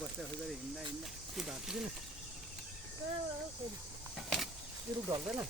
बस्दा फेरि हिँड्दा हिँड्दा के भएको छैन त्यो रुख ढल्दैन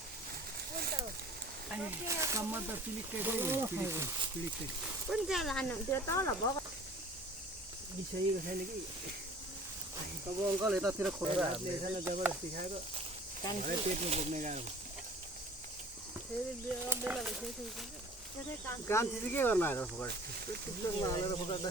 कम्मर त पिलिक्कै पिलिक्कै कुन चाहिँ लानु त्यो तल भएको बिसाइएको छैन कि अब अङ्कल यतातिर खोलेर हाल्ने छैन जबरजस्ती खाएर पेटमा बोक्ने गाह्रो काम चाहिँ के गर्न आएको फुकाट टिकटकमा हालेर फुकाट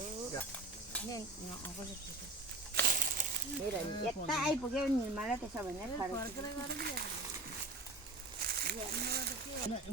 यता आइपुग्यो निर्मला त्यसो भने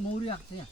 मौरी आएको छ यहाँ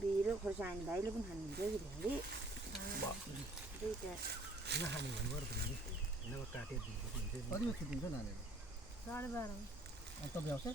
बिरो खोर्सानी भाइले पनि खानुहुन्छ कि धेरै दुईवटा नखाने भन्नु पर्यो नभए काटेर दिन्छ कतिमा छुट्टिन्छ नानीहरू 12:30 अन्त भ्याउँछ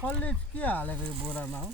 कसले के हालेको यो बोरामा हो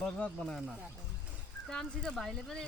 बर्बाद बनाएन कामसित भाइले पनि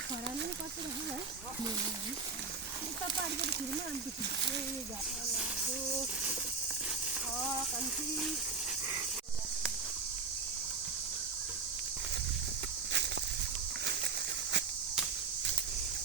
खरानी कति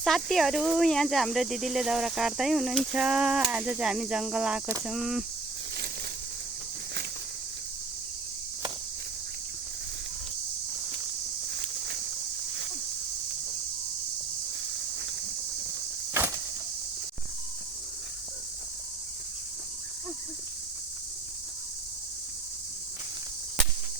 साथीहरू यहाँ चाहिँ हाम्रो दिदीले दाउरा काट्दै हुनुहुन्छ आज चाहिँ हामी जङ्गल आएको छौँ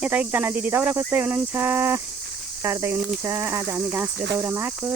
यता एकजना दिदी दाउरा खोज्दै हुनुहुन्छ काट्दै हुनुहुन्छ आज हामी घाँस र दाउरामा आएको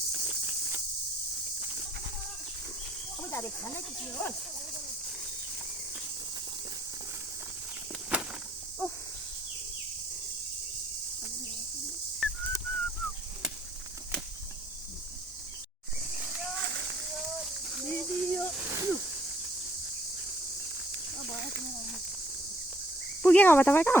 पुगेको अब तपाईँको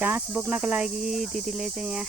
घाँस बोक्नको लागि दिदीले चाहिँ यहाँ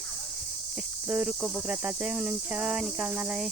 यस्तो रुखको बोक्रा ताजै हुनुहुन्छ निकाल्नलाई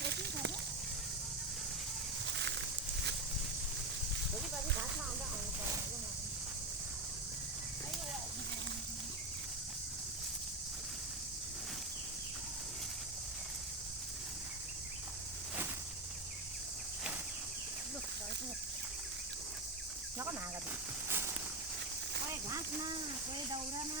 कोही घाँसमा कोही दाउरामा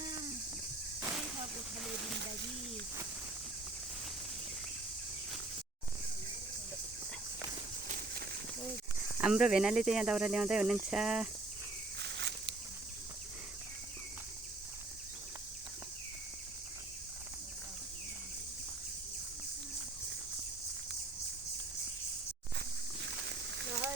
कोही खाले जिन्दगी हाम्रो भेनाले चाहिँ यहाँ दाउरा ल्याउँदै हुनुहुन्छ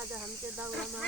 आज हमके दाउरामा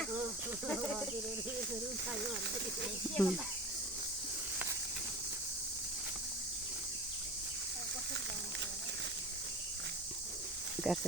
गर्छ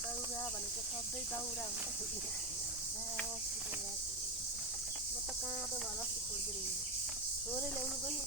दाउरा भनेको सबै दाउरा हुन्छ म त कहाँ त भएर खोज्दै छोरै ल्याउनु पनि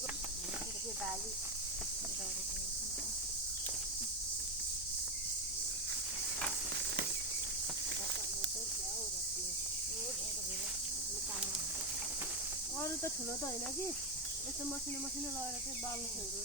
त्यो बाली अरू त ठुलो त होइन कि यसो मसिनो मसिनो लगाएर चाहिँ बाल्नुहरू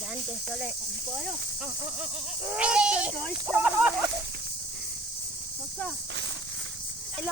झन् त्यस्तोले भयो ल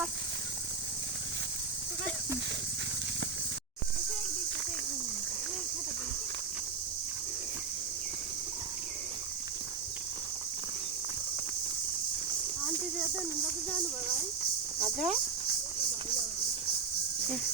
आन्टी चाहिँ यता हिँड्दा जानुभयो है हजुर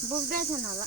बोक्दैछन् होला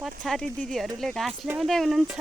पछाडि दिदीहरूले घाँस ल्याउँदै हुनुहुन्छ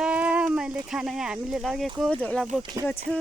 मैले खाना यहाँ हामीले लगेको झोला बोकेको छु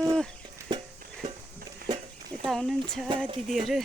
यता हुनुहुन्छ दिदीहरू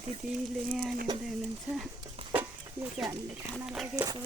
दिदीले यहाँ ल्याउँदै हुनुहुन्छ यो चाहिँ हामीले खाना लगेको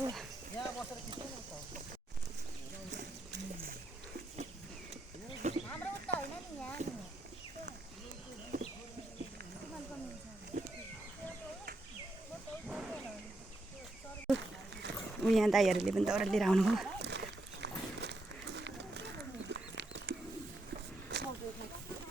यहाँ दाइहरूले पनि दाउरा लिएर आउनुभयो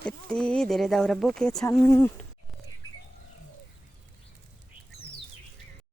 यति धेरै दाउरा बोकेछन्